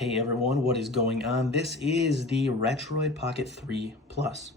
Hey everyone, what is going on? This is the Retroid Pocket 3 Plus.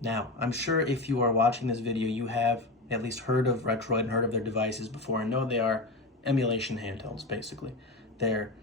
Now, I'm sure if you are watching this video, you have at least heard of Retroid and heard of their devices before and know they are emulation handhelds, basically. They're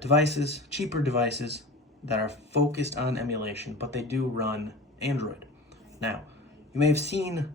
devices, cheaper devices that are focused on emulation, but they do run Android. Now, you may have seen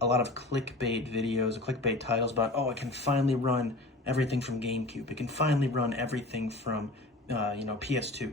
a lot of clickbait videos, clickbait titles about, oh, it can finally run everything from GameCube. It can finally run everything from, PS2.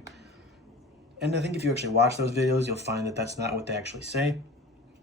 And I think if you actually watch those videos, you'll find that that's not what they actually say.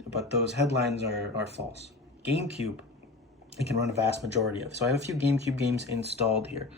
But those headlines are false. GameCube, it can run a vast majority of. So I have a few GameCube games installed here.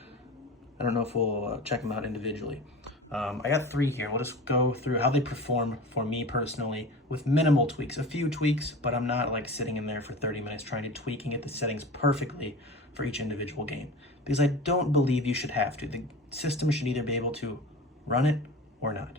I don't know if we'll check them out individually. I got 3 here. We'll just go through how they perform for me personally with minimal tweaks. A few tweaks, but I'm not like sitting in there for 30 minutes trying to tweak and get the settings perfectly for each individual game. Because I don't believe you should have to. The system should either be able to run it or not.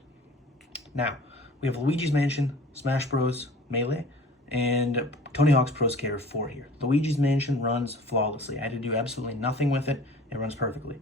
Now, we have Luigi's Mansion, Smash Bros. Melee, and Tony Hawk's Pro Skater 4 here. Luigi's Mansion runs flawlessly. I had to do absolutely nothing with it. It runs perfectly.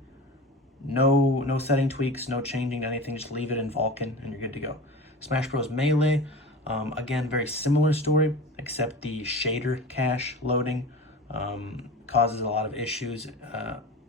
No setting tweaks, no changing anything, just leave it in Vulkan and you're good to go. Smash Bros. Melee, again, very similar story, except the shader cache loading causes a lot of issues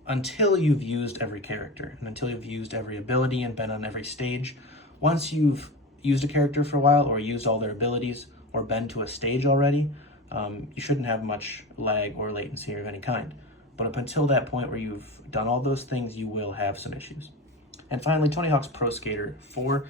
until you've used every character and until you've used every ability and been on every stage. Once you've used a character for a while or used all their abilities or been to a stage already, you shouldn't have much lag or latency of any kind. But up until that point where you've done all those things, you will have some issues. And finally, Tony Hawk's Pro Skater 4.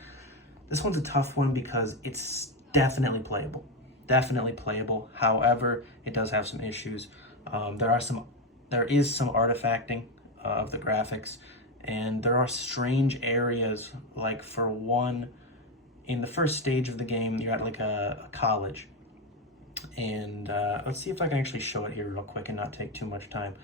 This one's a tough one because it's definitely playable. Definitely playable. However, it does have some issues. There is some artifacting of the graphics, and there are strange areas, like for one, in the first stage of the game, you're at like a college. And let's see if I can actually show it here real quick and not take too much time.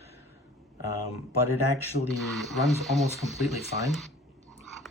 But it actually runs almost completely fine.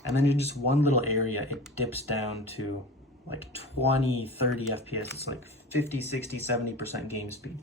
And then in just one little area, it dips down to like 20, 30 FPS. It's like 50, 60, 70% game speed.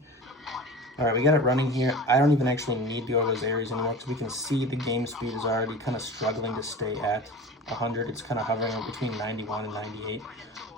All right, we got it running here. I don't even actually need to go to those areas anymore because we can see the game speed is already kind of struggling to stay at 100. It's kind of hovering between 91 and 98.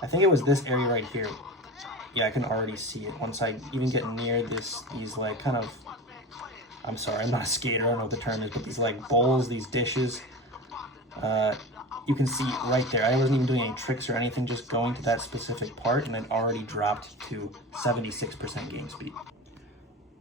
I think it was this area right here. Yeah, I can already see it. Once I even get near these like kind of, I'm sorry, I'm not a skater, I don't know what the term is, but these like bowls, these dishes, you can see right there. I wasn't even doing any tricks or anything, just going to that specific part, and it already dropped to 76% game speed.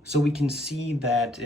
So we can see that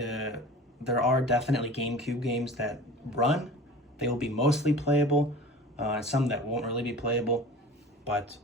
there are definitely GameCube games that run. They will be mostly playable, some that won't really be playable, but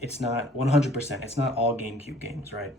it's not 100%. It's not all GameCube games, right?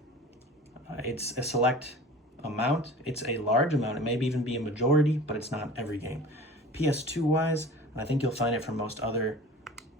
It's a select amount. It's a large amount. It may even be a majority, but it's not every game. PS2-wise, I think you'll find it from most other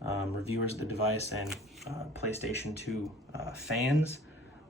reviewers of the device and PlayStation 2 fans.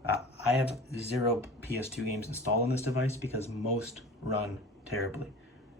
I have 0 PS2 games installed on this device because most run terribly.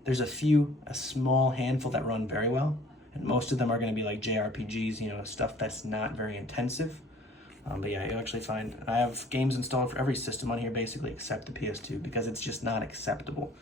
There's a small handful that run very well, and most of them are going to be like JRPGs, stuff that's not very intensive. But yeah, you'll actually find I have games installed for every system on here basically except the PS2 because it's just not acceptable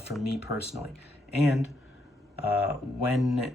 for me personally. And when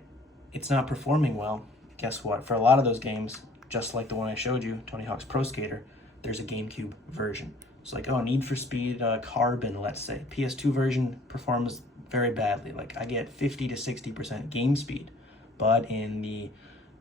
it's not performing well, guess what? For a lot of those games, just like the one I showed you, Tony Hawk's Pro Skater, there's a GameCube version. It's like, Need for Speed Carbon, let's say. PS2 version performs very badly. Like I get 50 to 60% game speed. But in the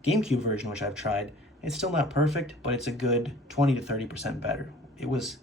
GameCube version, which I've tried, it's still not perfect, but it's a good 20 to 30% better. It was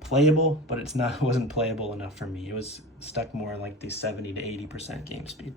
playable, but it wasn't playable enough for me. It was stuck more in like the 70 to 80% game speed.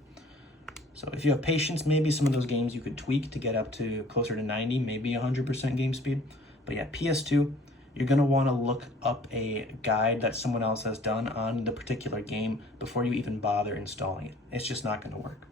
So if you have patience, maybe some of those games you could tweak to get up to closer to 90, maybe 100% game speed. But yeah, PS2, you're going to want to look up a guide that someone else has done on the particular game before you even bother installing it. It's just not going to work.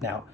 Now,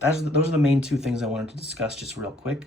those are the main 2 things I wanted to discuss just real quick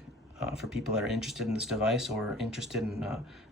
for people that are interested in this device or interested in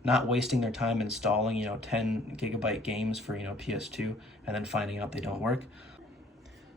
not wasting their time installing, 10 gigabyte games for, PS2 and then finding out they don't work.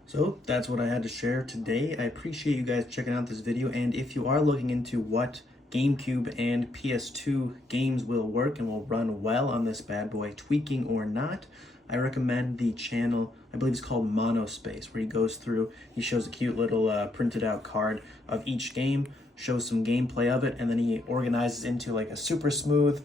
So that's what I had to share today. I appreciate you guys checking out this video, and if you are looking into what GameCube and PS2 games will work and will run well on this bad boy, tweaking or not, I recommend the channel, I believe it's called Monospace, where he goes through, he shows a cute little printed out card of each game, shows some gameplay of it, and then he organizes into like a super smooth,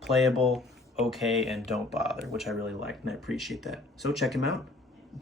playable, okay, and don't bother, which I really like, and I appreciate that. So check him out.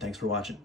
Thanks for watching.